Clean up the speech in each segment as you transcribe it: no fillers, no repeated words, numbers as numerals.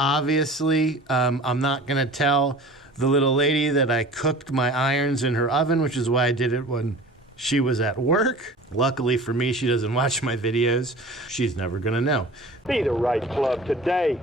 Obviously, I'm not gonna tell the little lady that I cooked my irons in her oven, which is why I did it when she was at work. Luckily for me, she doesn't watch my videos. She's never gonna know. Be the right club today.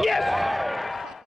Yes!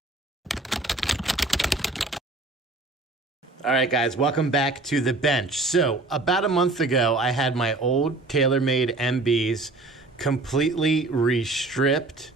All right, guys, welcome back to the bench. So about a month ago, I had my old TaylorMade MBs completely restripped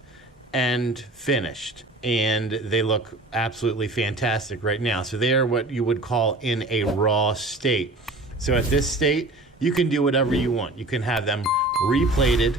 and finished. And they look absolutely fantastic right now. So they are what you would call in a raw state. So at this state, you can do whatever you want. You can have them replated.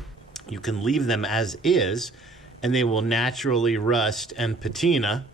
You can leave them as is, and they will naturally rust and patina.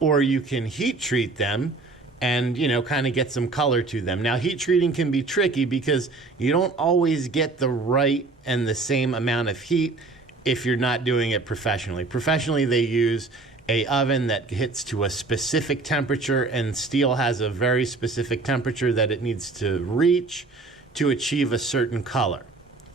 Or you can heat treat them and, you know, kind of get some color to them. Now, heat treating can be tricky because you don't always get the right and the same amount of heat if you're not doing it professionally. Professionally, they use a oven that hits to a specific temperature, and steel has a very specific temperature that it needs to reach to achieve a certain color.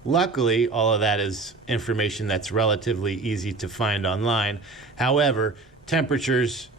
Luckily, all of that is information that's relatively easy to find online. However, temperatures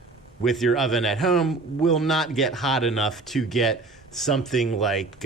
with your oven at home will not get hot enough to get something like,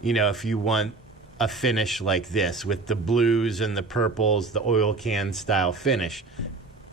you know, if you want a finish like this with the blues and the purples, the oil can style finish.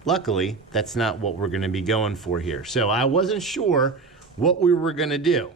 Luckily, that's not what we're gonna be going for here. So I wasn't sure what we were gonna do,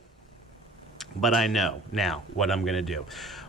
but I know now what I'm gonna do.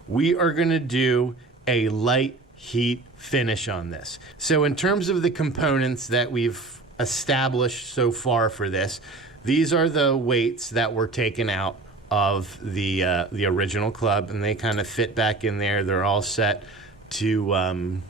We are gonna do a light heat finish on this. So in terms of the components that we've established so far for this, these are the weights that were taken out of the original club, and they kind of fit back in there. They're all set to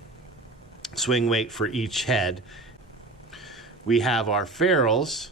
swing weight for each head. We have our ferrules.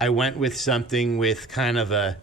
I went with something with kind of a,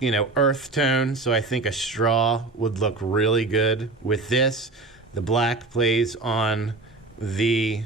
you know, earth tone, so I think a straw would look really good with this. The black plays on the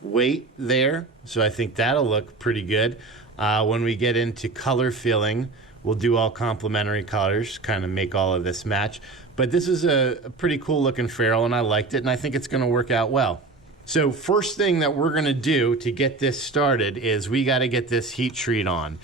weight there, so I think that'll look pretty good. When we get into color filling, we'll do all complementary colors, kind of make all of this match. But this is a pretty cool looking ferrule, and I liked it, and I think it's going to work out well. So first thing that we're going to do to get this started is we got to get this heat treat on,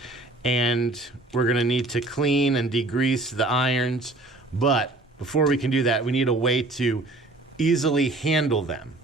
and we're going to need to clean and degrease the irons. But before we can do that, we need a way to easily handle them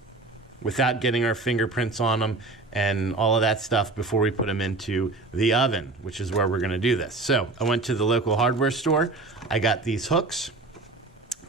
without getting our fingerprints on them and all of that stuff before we put them into the oven, which is where we're gonna do this. So I went to the local hardware store. I got these hooks,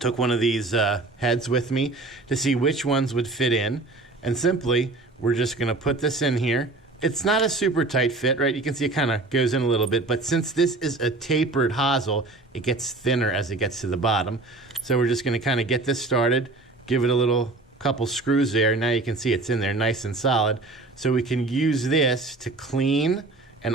took one of these heads with me to see which ones would fit in. And simply, we're just gonna put this in here. It's not a super tight fit, right? You can see it kind of goes in a little bit, but since this is a tapered hosel, it gets thinner as it gets to the bottom. So we're just gonna kind of get this started, give it a little couple screws there. Now you can see it's in there nice and solid. So we can use this to clean and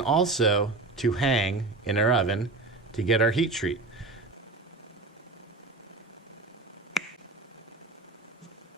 also to hang in our oven to get our heat treat.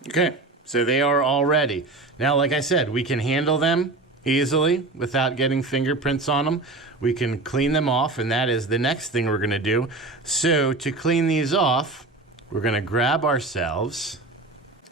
Okay, so they are all ready. Now, like I said, we can handle them easily without getting fingerprints on them. We can clean them off, and that is the next thing we're gonna do. So to clean these off, we're gonna grab ourselves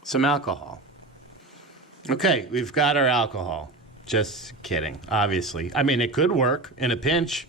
some alcohol. Okay, we've got our alcohol. Just kidding, obviously. I mean, it could work in a pinch.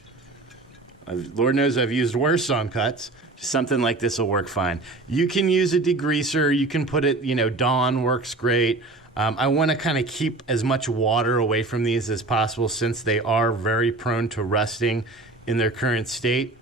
Lord knows I've used worse on cuts. Something like this will work fine. You can use a degreaser. You can put it, you know, Dawn works great. I want to kind of keep as much water away from these as possible since they are very prone to rusting in their current state.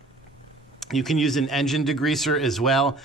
You can use an engine degreaser as well.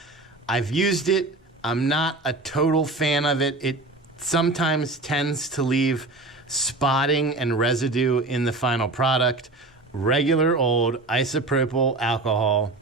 I've used it. I'm not a total fan of it. It sometimes tends to leave spotting and residue in the final product. Regular old isopropyl alcohol,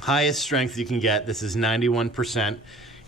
highest strength you can get, this is 91%,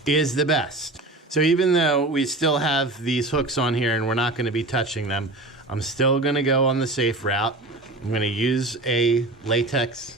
is the best. So even though we still have these hooks on here and we're not going to be touching them, I'm still going to go on the safe route. I'm going to use a latex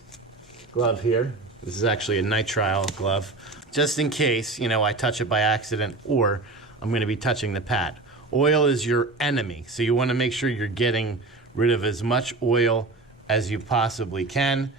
glove here. This is actually a nitrile glove, just in case, you know, I touch it by accident or I'm going to be touching the pad. Oil is your enemy, so you want to make sure you're getting rid of as much oil as you possibly can.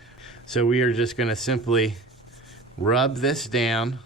So we are just going to simply rub this down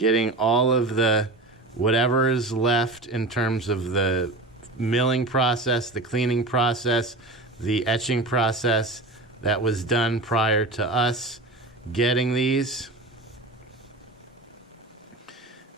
getting all of the whatever is left in terms of the milling process, the cleaning process, the etching process that was done prior to us getting these,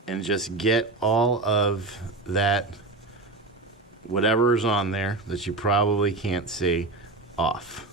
and just get all of that whatever is on there that you probably can't see off.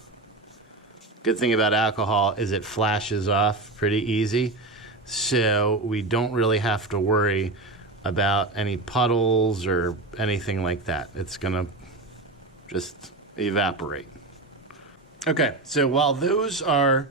Good thing about alcohol is it flashes off pretty easy, so we don't really have to worry about any puddles or anything like that. It's gonna just evaporate. Okay, so while those are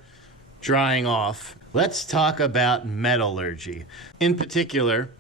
drying off, let's talk about metallurgy. In particular,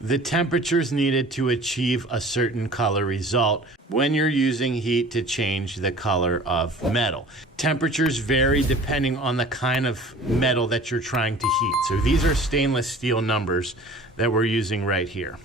the temperatures needed to achieve a certain color result when you're using heat to change the color of metal. Temperatures vary depending on the kind of metal that you're trying to heat. So these are stainless steel numbers that we're using right here.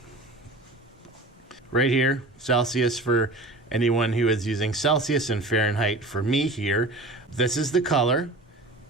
Right here, Celsius for anyone who is using Celsius, and Fahrenheit for me here. This is the color,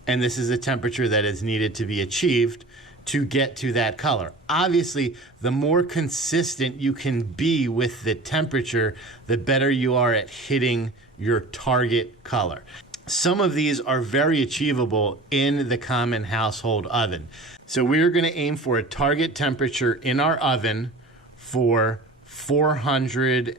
and this is the temperature that is needed to be achieved to get to that color. Obviously, the more consistent you can be with the temperature, the better you are at hitting your target color. Some of these are very achievable in the common household oven. So we're gonna aim for a target temperature in our oven for 400,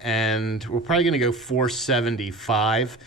and we're probably gonna go 475,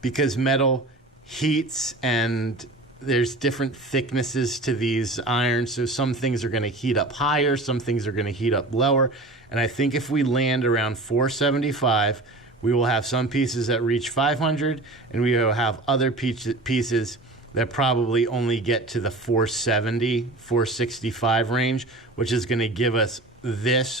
because metal heats and there's different thicknesses to these irons. So some things are gonna heat up higher, some things are gonna heat up lower. And I think if we land around 475, we will have some pieces that reach 500, and we will have other pieces that probably only get to the 470, 465 range, which is gonna give us this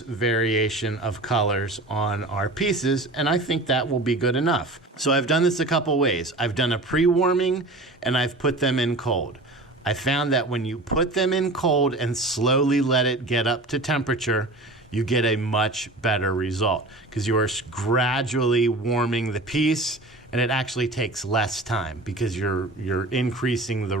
variation of colors on our pieces, and I think that will be good enough. So I've done this a couple ways. I've done a pre-warming, and I've put them in cold. I found that when you put them in cold and slowly let it get up to temperature, you get a much better result, because you are gradually warming the piece, and it actually takes less time because you're increasing the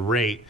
rate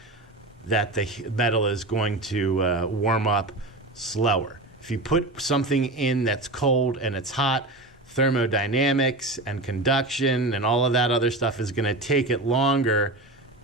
that the metal is going to warm up slower. If you put something in that's cold and it's hot, thermodynamics and conduction and all of that other stuff is going to take it longer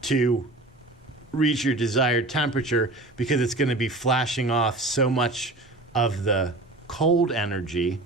to reach your desired temperature, because it's going to be flashing off so much of the cold energy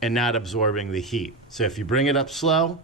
and not absorbing the heat. So if you bring it up slow,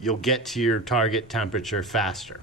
you'll get to your target temperature faster.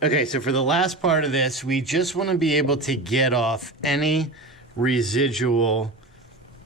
Okay, so for the last part of this, we just want to be able to get off any residual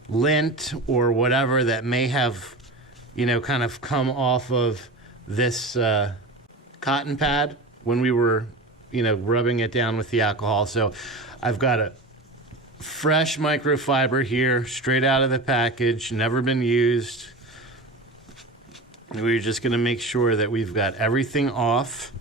lint or whatever that may have, kind of come off of this cotton pad when we were, rubbing it down with the alcohol. So I've got a fresh microfiber here, straight out of the package, never been used. We're just going to make sure that we've got everything off,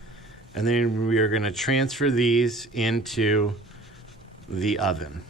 and then we are going to transfer these into the oven.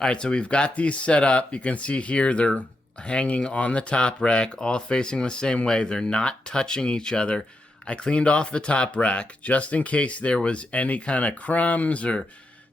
All right, so we've got these set up. You can see here they're hanging on the top rack, all facing the same way. They're not touching each other. I cleaned off the top rack just in case there was any kind of crumbs or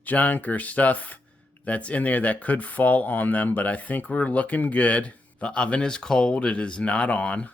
junk or stuff that's in there that could fall on them, but I think we're looking good. The oven is cold, it is not on.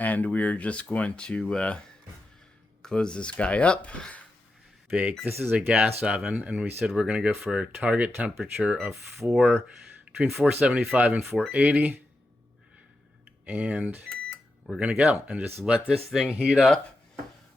And we're just going to close this guy up. Bake. This is a gas oven, and we said we're going to go for a target temperature of between 475 and 480. And we're going to go and just let this thing heat up.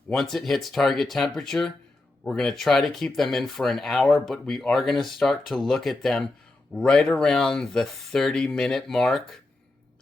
Once it hits target temperature, we're going to try to keep them in for an hour, but we are going to start to look at them right around the 30-minute mark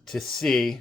to see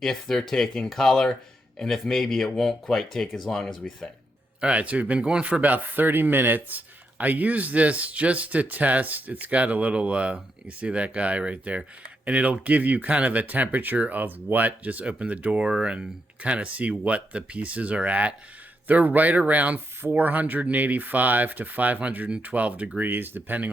if they're taking color, and if maybe it won't quite take as long as we think. All right, so we've been going for about 30 minutes. I use this just to test. It's got a little, you see that guy right there, and it'll give you kind of a temperature of what. Just open the door and kind of see what the pieces are at. They're right around 485 to 512 degrees, depending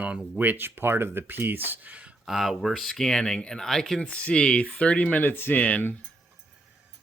on which part of the piece we're scanning. And I can see 30 minutes in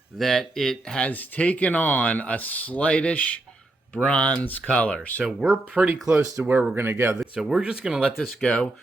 that it has taken on a slightish bronze color. So we're pretty close to where we're going to go. So we're just going to let this go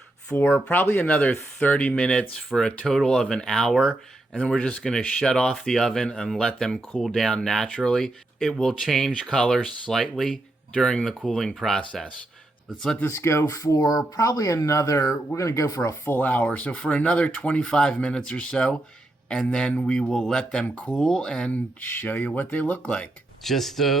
for probably another 30 minutes for a total of an hour. And then we're just going to shut off the oven and let them cool down naturally. It will change color slightly during the cooling process. Let's let this go for probably another, we're going to go for a full hour. So for another 25 minutes or so, and then we will let them cool and show you what they look like. Just a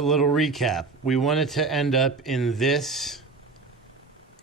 little recap. We want it to end up in this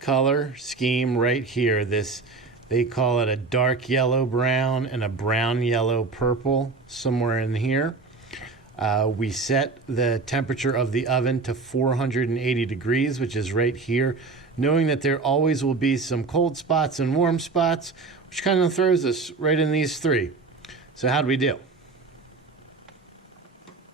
color scheme right here. This, they call it a dark yellow brown and a brown yellow purple, somewhere in here. We set the temperature of the oven to 480 degrees, which is right here, knowing that there always will be some cold spots and warm spots, which kind of throws us right in these three. So how'd we do?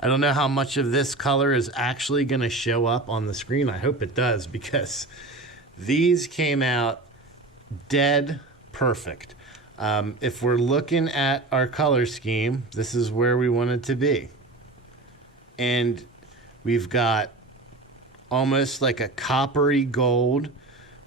I don't know how much of this color is actually going to show up on the screen. I hope it does, because these came out dead perfect. If we're looking at our color scheme, this is where we want it to be. And we've got almost like a coppery gold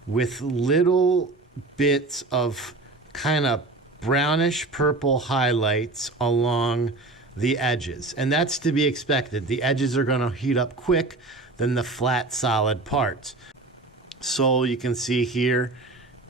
with little bits of kind of brownish purple highlights along the edges. And that's to be expected. The edges are going to heat up quick than the flat solid parts. Sole, you can see here,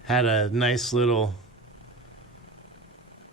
had a nice little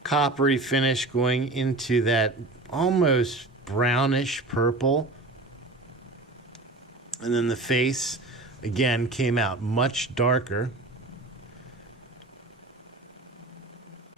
coppery finish going into that almost brownish purple. And then the face, again, came out much darker.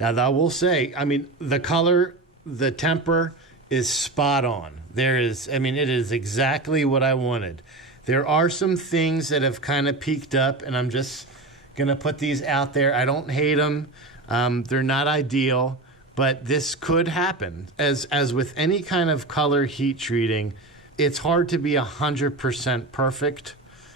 Now, I will say, I mean, the color, the temper is spot on. There is, I mean, it is exactly what I wanted. There are some things that have kind of peaked up, and I'm just going to put these out there. I don't hate them. They're not ideal, but this could happen. As with any kind of color heat treating, it's hard to be 100% perfect.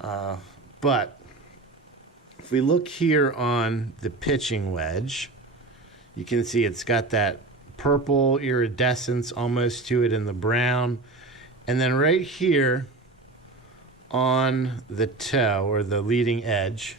But if we look here on the pitching wedge, you can see it's got that purple iridescence almost to it in the brown. And then right here on the toe, or the leading edge,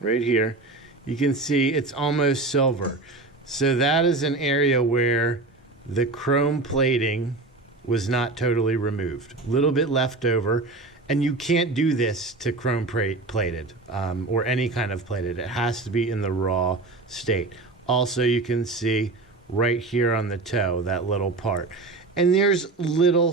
right here, you can see it's almost silver. So that is an area where the chrome plating was not totally removed. A little bit left over. And you can't do this to chrome plated or any kind of plated. It has to be in the raw state. Also, you can see right here on the toe, that little part. And there's little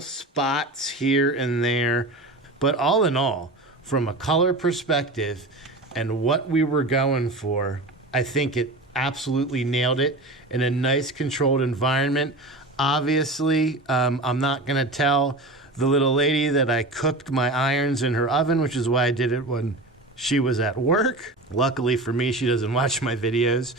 spots here and there. But all in all, from a color perspective and what we were going for, I think it absolutely nailed it in a nice controlled environment. Obviously, I'm not going to tell the little lady that I cooked my irons in her oven, which is why I did it when she was at work. Luckily for me, she doesn't watch my videos.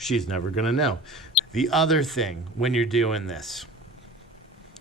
She's never gonna know. The other thing when you're doing this,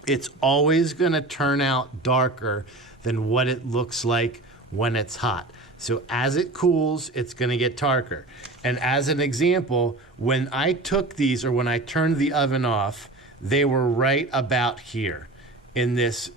it's always gonna turn out darker than what it looks like when it's hot. So as it cools, it's gonna get darker. And as an example, when I took these, or when I turned the oven off, they were right about here in this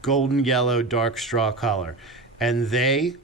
golden yellow dark straw color, and they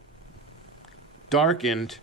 darkened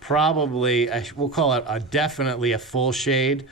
probably, we'll call it definitely a full shade,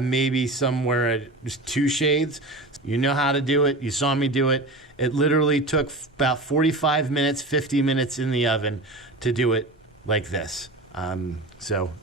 maybe somewhere at just 2 shades. You know how to do it. You saw me do it. It literally took about 45 minutes, 50 minutes in the oven to do it like this. And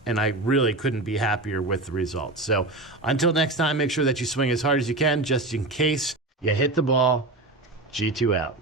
I really couldn't be happier with the results. So until next time, make sure that you swing as hard as you can, just in case you hit the ball. G2 out.